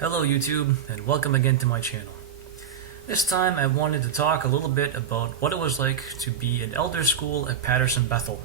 Hello YouTube, and welcome again to my channel. This time I wanted to talk a little bit about what it was like to be in elder school at Patterson Bethel.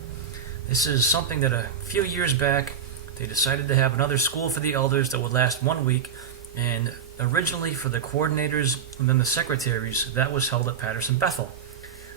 This is something that a few years back they decided to have another school for the elders that would last 1 week, and originally for the coordinators and then the secretaries, that was held at Patterson Bethel.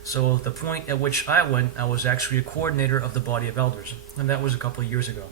So the point at which I went, I was actually a coordinator of the body of elders, and that was a couple of years ago.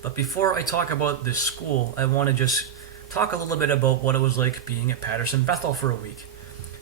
But before I talk about this school, I want to just talk a little bit about what it was like being at Patterson Bethel for a week.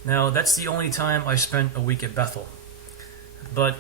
Now, that's the only time I spent a week at Bethel. But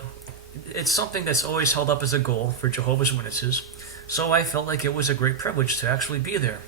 it's something that's always held up as a goal for Jehovah's Witnesses, so I felt like it was a great privilege to actually be there.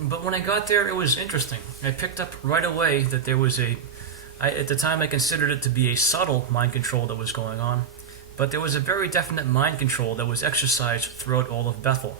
But when I got there, it was interesting. I picked up right away that there was at the time I considered it to be a subtle mind control that was going on, but there was a very definite mind control that was exercised throughout all of Bethel.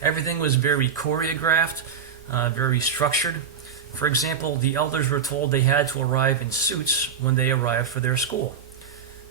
Everything was very choreographed, very structured. For example, the elders were told they had to arrive in suits when they arrived for their school.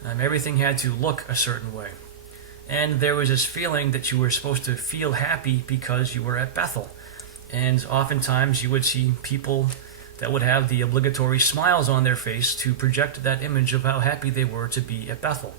Everything had to look a certain way. And there was this feeling that you were supposed to feel happy because you were at Bethel. And oftentimes you would see people that would have the obligatory smiles on their face to project that image of how happy they were to be at Bethel.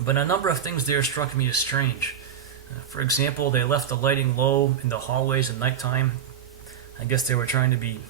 But a number of things there struck me as strange. For example, they left the lighting low in the hallways at nighttime. I guess they were trying to be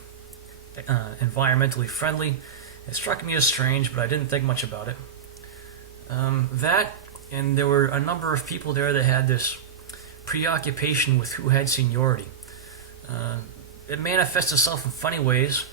environmentally friendly. It struck me as strange, but I didn't think much about it. And there were a number of people there that had this preoccupation with who had seniority. It manifests itself in funny ways.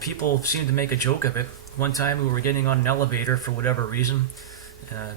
People seemed to make a joke of it. One time we were getting on an elevator for whatever reason,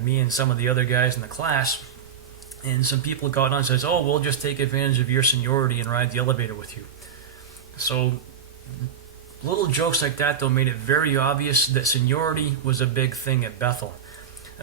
me and some of the other guys in the class, and some people got on and says, "Oh, we'll just take advantage of your seniority and ride the elevator with you." So little jokes like that, though, made it very obvious that seniority was a big thing at Bethel.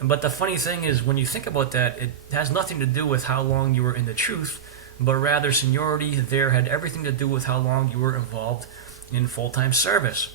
But the funny thing is, when you think about that, it has nothing to do with how long you were in the truth, but rather seniority there had everything to do with how long you were involved in full-time service.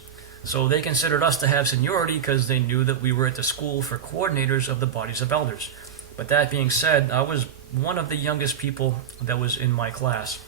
So they considered us to have seniority because they knew that we were at the school for coordinators of the bodies of elders. But that being said, I was one of the youngest people that was in my class.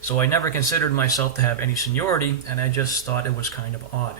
So I never considered myself to have any seniority, and I just thought it was kind of odd.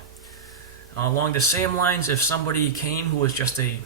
Along the same lines, if somebody came who was just a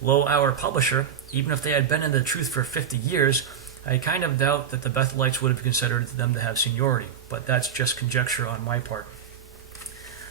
low-hour publisher, even if they had been in the truth for 50 years, I kind of doubt that the Bethelites would have considered them to have seniority, but that's just conjecture on my part.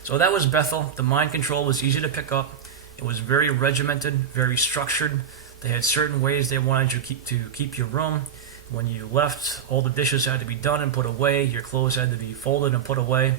So that was Bethel. The mind control was easy to pick up. It was very regimented, very structured. They had certain ways they wanted you to keep your room. When you left, all the dishes had to be done and put away. Your clothes had to be folded and put away,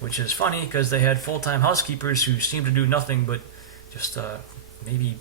which is funny because they had full-time housekeepers who seemed to do nothing but just maybe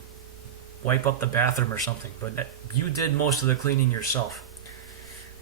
wipe up the bathroom or something. But you did most of the cleaning yourself.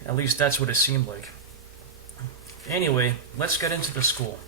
At least that's what it seemed like. Anyway, let's get into the school.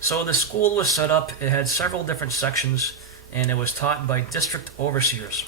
So the school was set up. It had several different sections, and it was taught by district overseers.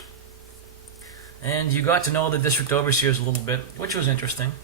And you got to know the district overseers a little bit, which was interesting.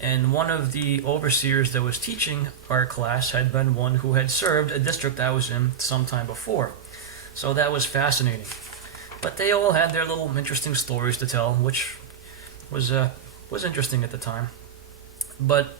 And one of the overseers that was teaching our class had been one who had served a district I was in some time before. So that was fascinating. But they all had their little interesting stories to tell, which was interesting at the time. But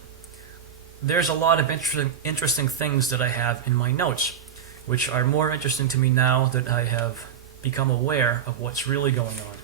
there's a lot of interesting things that I have in my notes, which are more interesting to me now that I have become aware of what's really going on.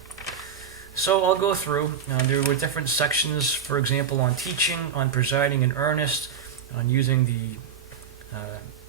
So I'll go through. There were different sections, for example, on teaching, on presiding in earnest, on using the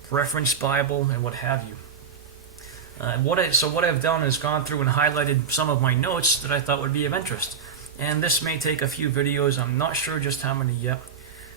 reference Bible, and what have you. What I've done is gone through and highlighted some of my notes that I thought would be of interest. And this may take a few videos. I'm not sure just how many yet.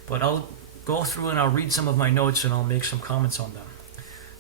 But I'll go through and I'll read some of my notes and I'll make some comments on them.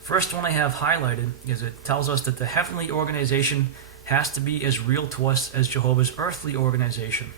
First one I have highlighted is it tells us that the heavenly organization has to be as real to us as Jehovah's earthly organization.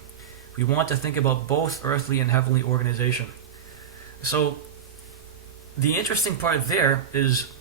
We want to think about both earthly and heavenly organization. So the interesting part there is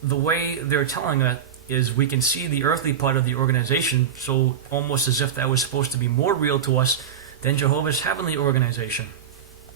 the way they're telling it is we can see the earthly part of the organization, so almost as if that was supposed to be more real to us than Jehovah's heavenly organization.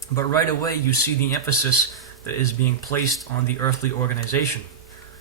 But right away you see the emphasis that is being placed on the earthly organization.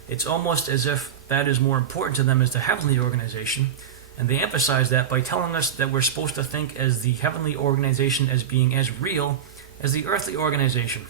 It's almost as if that is more important to them as the heavenly organization, And they emphasize that by telling us that we're supposed to think as the heavenly organization as being as real as the earthly organization.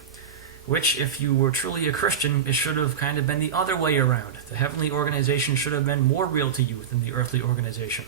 Which, if you were truly a Christian, it should have kind of been the other way around. The heavenly organization should have been more real to you than the earthly organization.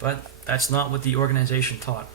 But that's not what the organization taught.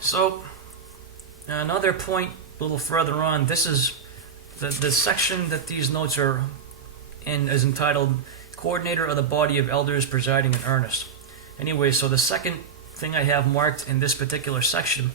So, another point a little further on, this is the section that these notes are in is entitled Coordinator of the Body of Elders Presiding in Earnest. Anyway, so the second thing I have marked in this particular section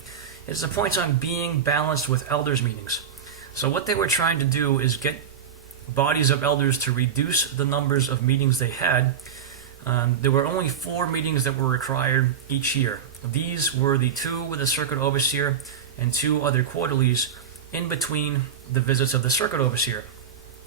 is the points on being balanced with elders meetings. So what they were trying to do is get bodies of elders to reduce the numbers of meetings they had. There were only 4 meetings that were required each year. These were the 2 with the circuit overseer and 2 other quarterlies in between the visits of the circuit overseer.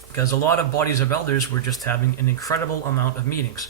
Because a lot of bodies of elders were just having an incredible amount of meetings.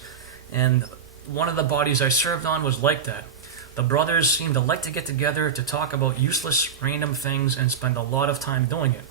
And one of the bodies I served on was like that. The brothers seemed to like to get together to talk about useless, random things and spend a lot of time doing it.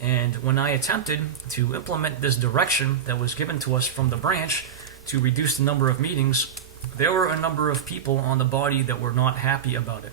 And when I attempted to implement this direction that was given to us from the branch to reduce the number of meetings, there were a number of people on the body that were not happy about it,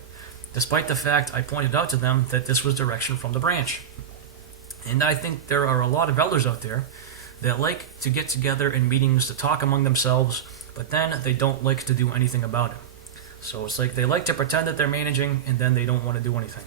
despite the fact I pointed out to them that this was direction from the branch. And I think there are a lot of elders out there that like to get together in meetings to talk among themselves, but then they don't like to do anything about it. So it's like they like to pretend that they're managing, and then they don't want to do anything.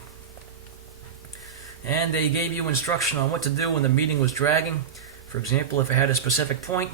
And they gave you instruction on what to do when the meeting was dragging. For example, if it had a specific point,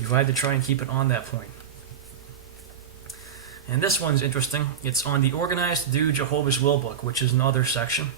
you had to try and keep it on that point. And this one's interesting. It's on the Organized to Do Jehovah's Will book, which is another section.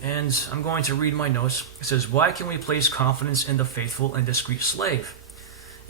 And I'm going to read my notes. It says, why can we place confidence in the faithful and discreet slave?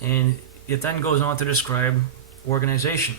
And it then goes on to describe organization.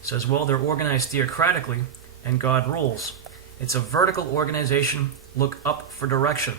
It says, well, they're organized theocratically, and God rules. It's a vertical organization. Look up for direction.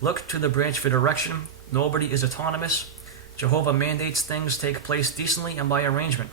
Look to the branch for direction. Nobody is autonomous. Jehovah mandates things take place decently and by arrangement.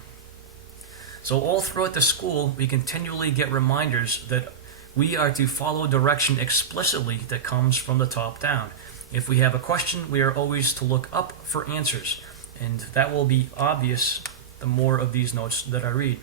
So all throughout the school, we continually get reminders that we are to follow direction explicitly that comes from the top down. If we have a question, we are always to look up for answers. And that will be obvious the more of these notes that I read.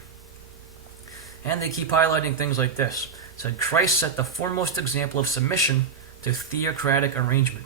And they keep highlighting things like this. It said, Christ set the foremost example of submission to theocratic arrangement.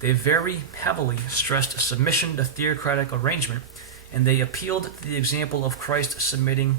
They very heavily stressed submission to theocratic arrangement, and they appealed to the example of Christ submitting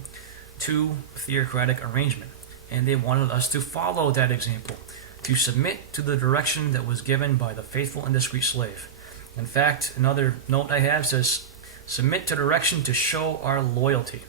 to theocratic arrangement. And they wanted us to follow that example, to submit to the direction that was given by the faithful and discreet slave. In fact, another note I have says, submit to direction to show our loyalty.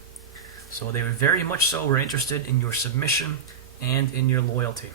So they very much so were interested in your submission and in your loyalty.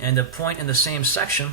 And a point in the same section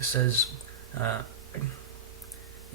says,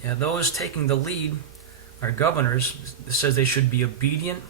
those taking the lead are governors. It says they should be obedient,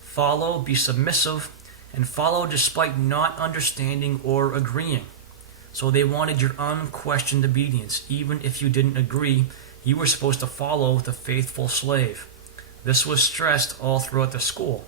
follow, be submissive, and follow despite not understanding or agreeing. So they wanted your unquestioned obedience. Even if you didn't agree, you were supposed to follow the faithful slave. This was stressed all throughout the school.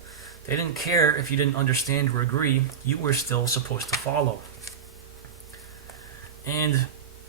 They didn't care if you didn't understand or agree, you were still supposed to follow. And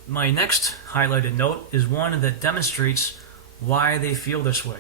my next highlighted note is one that demonstrates why they feel this way.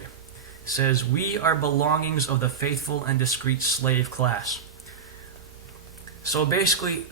It says, we are belongings of the faithful and discreet slave class. So basically,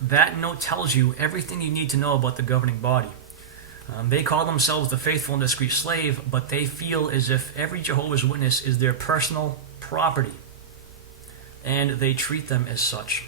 that note tells you everything you need to know about the governing body. They call themselves the faithful and discreet slave, but they feel as if every Jehovah's Witness is their personal property, and they treat them as such.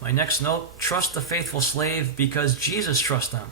My next note, trust the faithful slave because Jesus trusts them,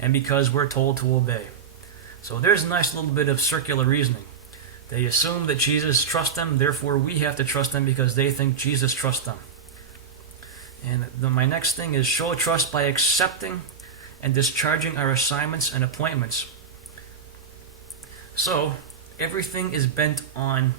and because we're told to obey. So there's a nice little bit of circular reasoning. They assume that Jesus trusts them, therefore we have to trust them because they think Jesus trusts them. And my next thing is show trust by accepting and discharging our assignments and appointments. So, everything is bent on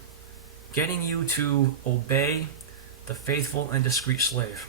getting you to obey the faithful and discreet slave.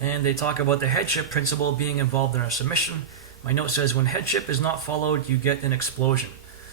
And they talk about the headship principle being involved in our submission. My note says, when headship is not followed, you get an explosion.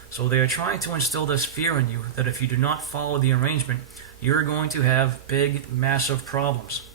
So they are trying to instill this fear in you that if you do not follow the arrangement, you're going to have big, massive problems.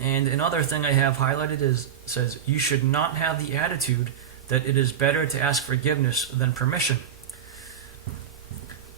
And another thing I have highlighted says, you should not have the attitude that it is better to ask forgiveness than permission.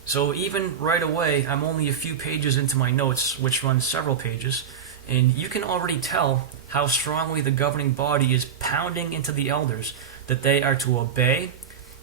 So even right away, I'm only a few pages into my notes, which run several pages, and you can already tell how strongly the governing body is pounding into the elders that they are to obey.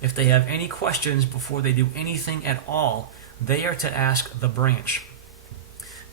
If they have any questions before they do anything at all, they are to ask the branch.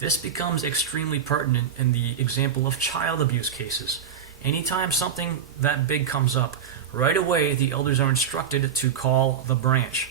This becomes extremely pertinent in the example of child abuse cases. Anytime something that big comes up, right away the elders are instructed to call the branch.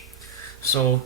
So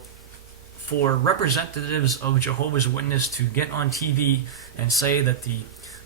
for representatives of Jehovah's Witness to get on TV and say that the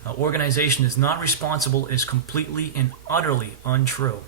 organization is not responsible is completely and utterly untrue.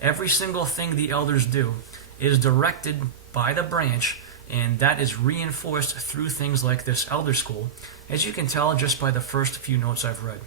Every single thing the elders do is directed by the branch, and that is reinforced through things like this elder school, as you can tell just by the first few notes I've read.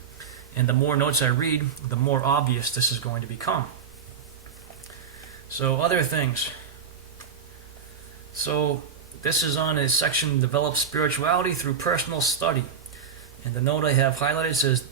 And the more notes I read, the more obvious this is going to become. So other things. So this is on a section, Develop Spirituality Through Personal Study. And the note I have highlighted says,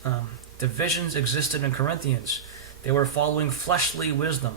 divisions existed in Corinthians. They were following fleshly wisdom.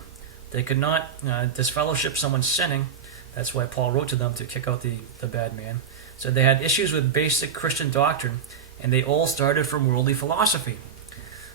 They could not disfellowship someone sinning. That's why Paul wrote to them to kick out the bad man. So they had issues with basic Christian doctrine, and they all started from worldly philosophy.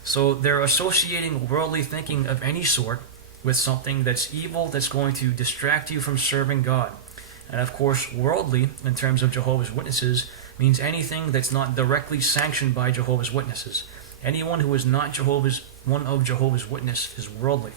So they're associating worldly thinking of any sort with something that's evil, that's going to distract you from serving God. And of course, worldly, in terms of Jehovah's Witnesses, means anything that's not directly sanctioned by Jehovah's Witnesses. Anyone who is not one of Jehovah's Witnesses is worldly.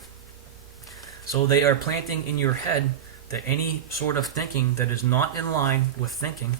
So they are planting in your head that any sort of thinking that is not in line with thinking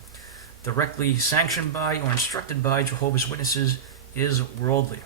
directly sanctioned by or instructed by Jehovah's Witnesses is worldly.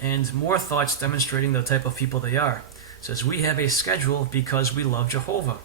And more thoughts demonstrating the type of people they are. It says, we have a schedule because we love Jehovah.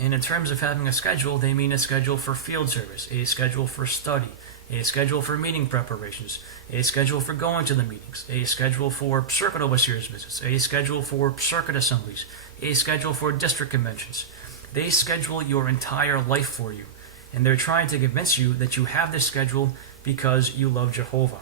And in terms of having a schedule, they mean a schedule for field service, a schedule for study, a schedule for meeting preparations, a schedule for going to the meetings, a schedule for circuit overseers visits, a schedule for circuit assemblies, a schedule for district conventions. They schedule your entire life for you. And they're trying to convince you that you have this schedule because you love Jehovah.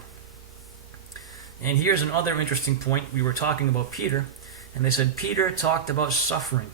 And here's another interesting point. We were talking about Peter, and they said Peter talked about suffering.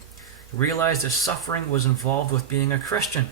He realized that suffering was involved with being a Christian.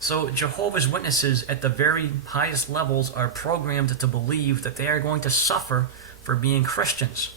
So Jehovah's Witnesses at the very highest levels are programmed to believe that they are going to suffer for being Christians.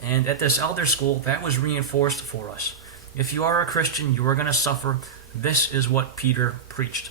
And at this elder school, that was reinforced for us. If you are a Christian, you are going to suffer. This is what Peter preached.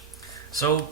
So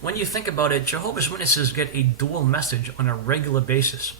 when you think about it, Jehovah's Witnesses get a dual message on a regular basis.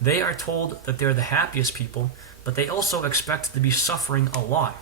They are told that they're the happiest people, but they also expect to be suffering a lot.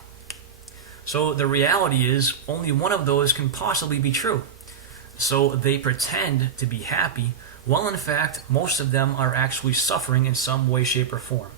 So the reality is only one of those can possibly be true. So they pretend to be happy, while in fact most of them are actually suffering in some way, shape, or form.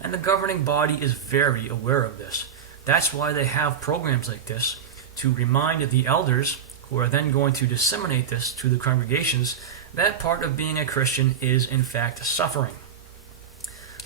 And the governing body is very aware of this. That's why they have programs like this, to remind the elders, who are then going to disseminate this to the congregations, that part of being a Christian is in fact suffering.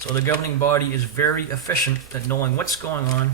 So the governing body is very efficient at knowing what's going on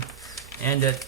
and at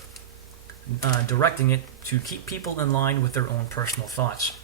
directing it to keep people in line with their own personal thoughts.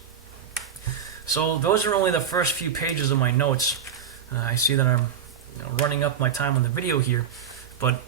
So those are only the first few pages of my notes. I see that I'm running up my time on the video here, but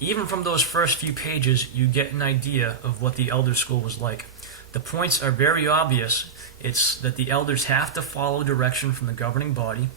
even from those first few pages, you get an idea of what the elder school was like. The points are very obvious. It's that the elders have to follow direction from the governing body.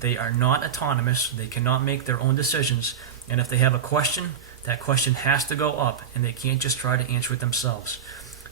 They are not autonomous. They cannot make their own decisions. And if they have a question, that question has to go up, and they can't just try to answer it themselves.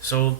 So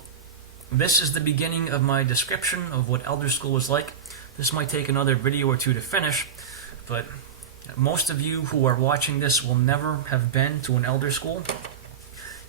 this is the beginning of my description of what elder school was like. This might take another video or two to finish, but most of you who are watching this will never have been to an elder school.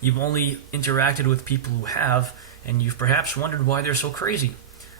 You've only interacted with people who have, and you've perhaps wondered why they're so crazy.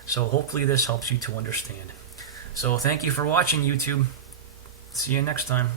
So hopefully this helps you to understand. So thank you for watching, YouTube. See you next time.